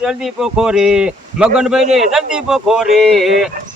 જલ્દી પોખો રે મગનભાઈ ને જલ્દી પોખો રે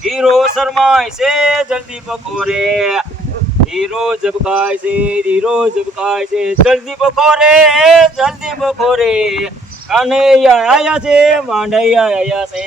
હીરો શર્માય છે જલ્દી પોખો રે હીરો ઝબકાય છે જલ્દી પોખો રે કાનૈયા આયા છે માંડૈયા આયા છે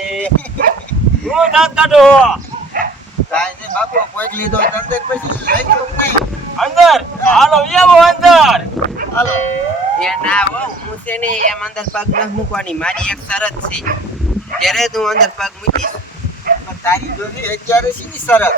હું દાંત કાઢો કાઈ ને બાપુ કોઈક લીધો અંદર પછી લઈ ગયો નહીં અંદર હાલો આવો અંદર હાલો એ ના હો હું છે ને એમ અંદર પગ ન મૂકવાની મારી એક શરત છે ત્યારે તું અંદર પગ મૂકીશ પણ તારી જોડી અત્યારે સીની શરત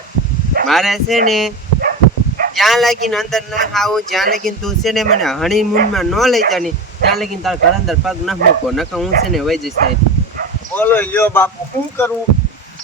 મારે છે ને જ્યાં લગીને અંદર ના આવું જ્યાં લગીને તું છે ને મને હનીમૂનમાં ન લઈ જાની ત્યાં લગીને તારા ઘર અંદર પગ ન મૂકો નકર હું છે ને વઈ જઈશ ત્યાંથી. બોલો લ્યો બાપુ શું કરવું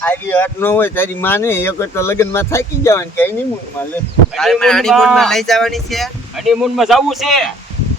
આવી હટ ન હોય તારી માને એક તો લગનમાં થાકી જવાનું કે નહીં મૂનમાં લે તારે મને હનીમૂનમાં લઈ જવાની છે હનીમૂનમાં જવું છે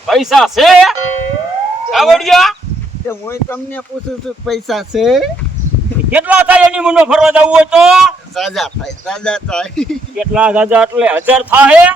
પૈસા છે આવડિયા તે હું તમને પૂછું છું પૈસા છે કેટલા થાય હનીમૂનમાં ફરવા જવું હોય તો સાજા થાય કેટલા જાજા એટલે 1000 થાય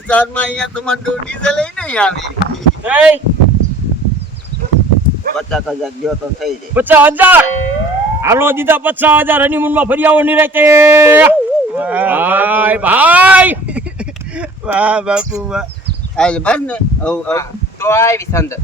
હજારમાં અહીંયા તમારે તો ડીઝલ નહીં આવે નહીં 50,000 ગયો તો થઈ જાય 50,000 હાલો દીધા 50,000 હનીમૂનમાં ફરી આવો નિરાતે ભાઈ વાહ બાપુ વાહ હાલ બસ ને તો આવીશ અંદર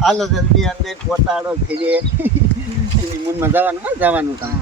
હાલો જલ્દી અંદર પોતાડો ફીરે એની મૂનમાં જવાનું કામ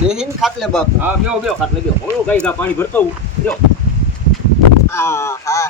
બેહીન ખાટલે બાપુ હા બેહો ખાટલે બેહો ઓલો ગાય ગા પાણી ભરતો જો હા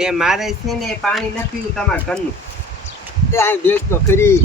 એ મારે છે ને પાણી ન પીવું તમારા ઘરનું તે આ બેગ તો ખરી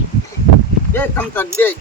બે તમતક બેગ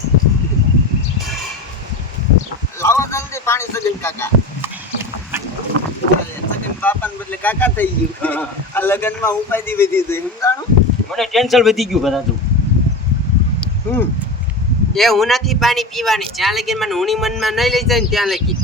લાવો જલ્દી પાણી સગન કાકા સગન બાપાને બદલે કાકા થઈ ગયું આ લગનમાં ઉપાધી વધી ગઈ સમજાણું મને ટેન્શન વધી ગયું બધા તું એ હું નથી પાણી પીવાની જ્યાં લગી મને હુની મનમાં નહીં લઈ જાય ને ત્યાં લગી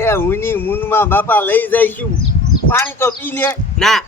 એ હુની મૂનમાં બાપા લઈ જઈશું પાણી તો પી લે ના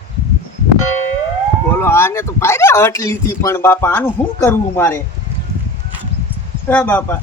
બોલો આને તો પાયરે હટ લીધી પણ બાપા આનું શું કરવું મારે હે બાપા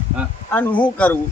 આનું શું કરવું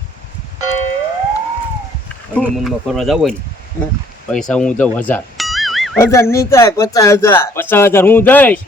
હનીમૂનમાં ફરવા જવું હોય ને પૈસા હું દઉં 1000 નહીં થાય 50,000 50,000 હું દઈશ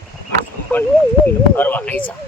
ફરવા લઈ જા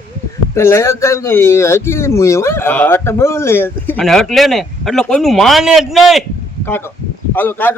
તો લઈ જાય ને હટી લે મુએ હટ બહુ લે અને હટ લે ને એટલે કોઈનું માને જ નહીં કાઢો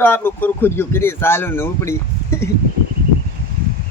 આપણું ખુરખુરિયું કરી ચાલો ને ઉપડી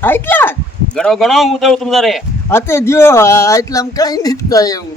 આટલા ગણો હું દઉં તમારે અતે દ્યો આટલામાં કઈ નહીં થાય એવું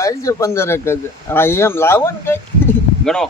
આવજો 15,000 હા એમ લાવો ને કઈ ગણો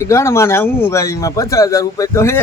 ગણ માને હું ગાડીમાં 50,000 રૂપિયા તો હે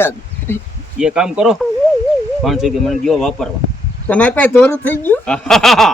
એ કામ કરો 500 રૂપિયા મને દિયો વાપરવા તમારે પાસે ધોરું થઈ ગયું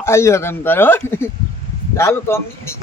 આવ્યો તમ તારો ચાલો તો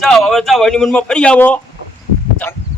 જાઓ હનીમૂનમાં ફરી આવો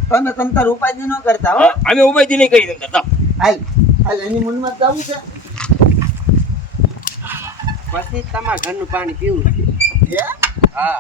તમે તમ તાર ઉપાધિ ન કરતા હો અમે ઉપાધિ નહીં કરી તમ તાર હાલ હનીમૂનમાં જવું છે પછી તમારા ઘરનું પાણી પીવું હે હા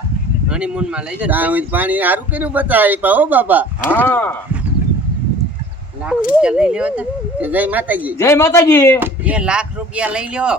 હનીમૂનમાં લઈ જાય પાણી સારું કર્યું બતાવી પાઓ બાપા હા લાખ રૂપિયા લઈ લેવા તા જય માતાજી જય માતાજી એ લાખ રૂપિયા લઈ લ્યો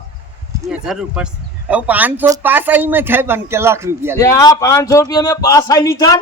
એ જરૂર પડશે હવે 500 પાસા માં થાય પણ કે લાખ રૂપિયા આ 500 રૂપિયા મેં પાસા લીધા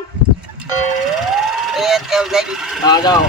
હા જાઓ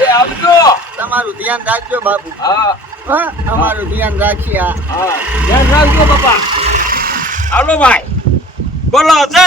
એ આવજો તમારું ધ્યાન રાખજો બાપુ હા તમારું ધ્યાન રાખીએ હા ધ્યાન રાખજો બાપા હાલો ભાઈ બોલો જય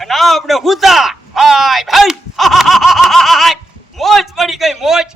અને આપણે હુતા ભાઈ મોજ પડી ગઈ મોજ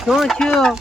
શું થયું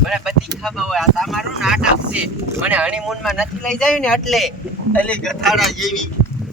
મને બધી ખબર હોય આ તમારું નાટક છે મને હનીમૂનમાં નથી લઈ જાય ને એટલે એટલે ગથાડા જેવી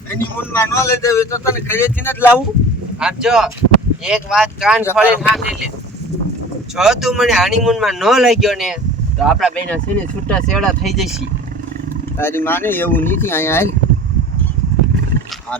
હનીમૂનમાં ન લઈ જવી તો તને ઘરેથી જ લાવું આમ જો એક વાત કાન ખોલીને સાંભળી લે જો તું મને હનીમૂનમાં ન લઈ ગયો ને તો આપણા બેના છે ને છૂટા સેવડા થઈ જશે તારી માને એવું નથી અહીંયા હાલ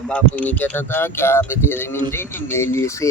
મારા બાપુ ની કહેતા હતા કે આ બધી જમીન લઈને ગયેલી છે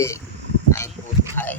અહીં પૂછ થાય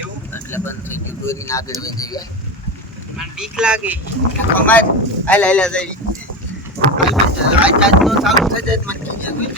એવું એટલે બંધ થઈ ગયું દોરીને આગળ વહી જઈએ મને બીક લાગે કમાય હાલ જઈ આજ નો ચાલુ થઈ જાય તો મને કીધું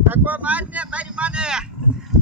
ધક્કો માર દે તારી માને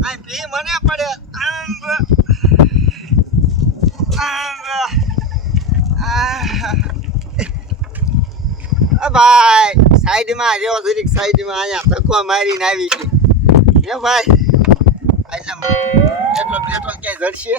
આ ભી મને પડે ભાઈ સાઈડમાં રેવો જરીક સાઈડમાં અહીંયા ધક્કો મારીને આવી છે હે ભાઈ એટલે એટલો ક્યાંય જડશે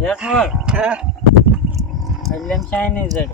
યસવર હે એટલે એમ ચાય નહીં જડે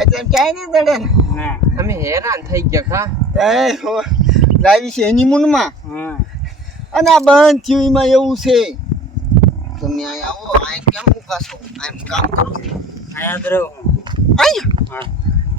એટલે ક્યાંય નહીં જડે ને ના અમે હેરાન થઈ ગયા ખા લાવી છે એની મૂનમાં હા અને આ બંધ થયું એમાં એવું છે તમે અહીંયા આવો અહીં કેમ ઉકાશો અહીં કામ કરો અહીંયા જ રહું અહીંયા હા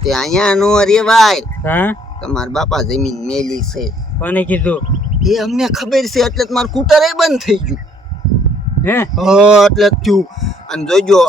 તે અહીંયા નો રેવાય હા તમારા બાપા જમીન મેલી છે કોને કીધું એ અમને ખબર છે એટલે તમારું કૂટર બંધ થઈ ગયું હે હા એટલે જ થયું અને જોજો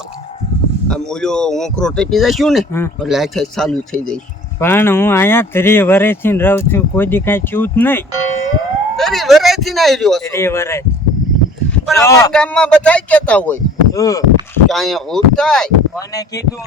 આમ ઓલો હોંકરો ટેપી જશું ને હા. એટલે આખે ચાલુ થઈ જાય પણ હું અહીંયા 3 વર્ષથી રહું છું કોઈ દી કાંઈ થયું જ નહીં તારી વરાયથી ના રહ્યો છો 3 વર્ષ પણ અમારા ગામમાં બધા કહેતા હોય જો કે અહીંયા હોતાય કોને કીધું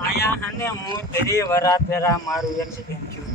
અહીંયા હને હું 3 વર્ષ પહેલા મારું એક્સિડન્ટ થયું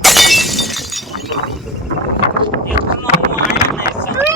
એટલું હું અહીંયા નહીં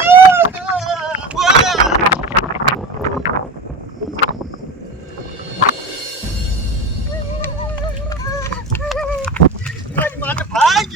મારી માને ભાગ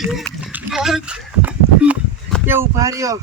કેવું ભાર્યો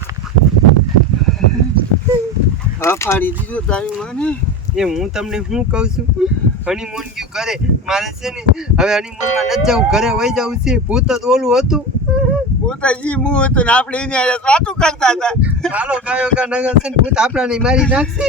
હા ફાડી દીધો તારી માને એ હું તમને શું કહું છું હનીમૂન ગયું ઘરે મારે છે ને હવે હનીમૂનમાં નથી જવું ઘરે વહી જવું છે ભૂત જ ઓલું હતું પોતાજી મું હતું ને આપણે એની હારે વાતું કરતા હતા ચાલો કયો કા નગર છે ને ભૂત આપણાને મારી નાખશે